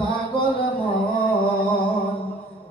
পাগল মন।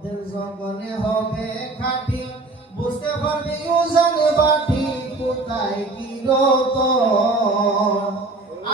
দিল যখনে হবে খাঁটি বুঝতে পারবি ওজন বাটি কোথায় কি রতন।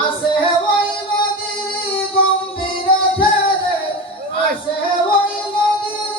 আছে ওই নদীর গম্ভীর ধারে, আছে ওই নদীর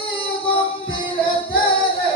গম্ভীর ধারে,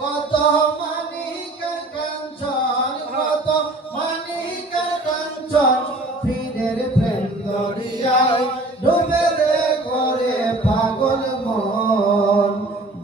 কত মানিকের কাঞ্চন, কত মানিকের কাঞ্চন। পীরের প্রেম দরিয়ায় ডুবে রে করে পাগল মন।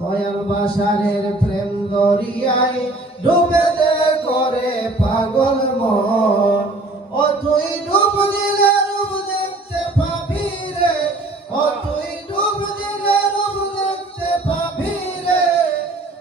দয়াল বাসারের প্রেম দরিয়ায় ডুবে রে করে পাগল মন। ও তুই ডুব দিলে রূপ দেখতে পাবি রে, ও তুই ডুব দিলে রূপ দেখতে পাবি রে।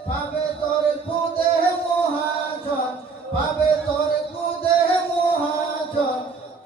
পাবে তোর খুদে মহাজন, পাবে তোর খুদে মহাজন।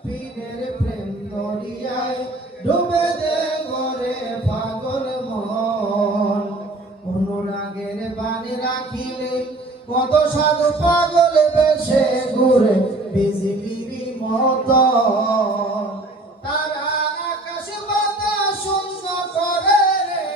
পীরের প্রেম দরিয়ায় ডুবে দে করে পাগল মন। অনুরাগের বাণী রাখিলে কত সাধু পাগল বেশে ঘুরে বিজলির মতো। তারা আকাশ বাতাস শূন্য করে রে,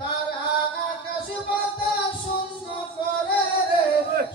তারা আকাশ বাতাস শূন্য করে রে।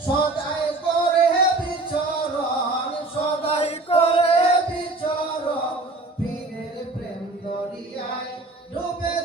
সদাই করে বিচরণ, সদাই করে বিচরণ। পীরের প্রেম দরিয়ায় ডুবে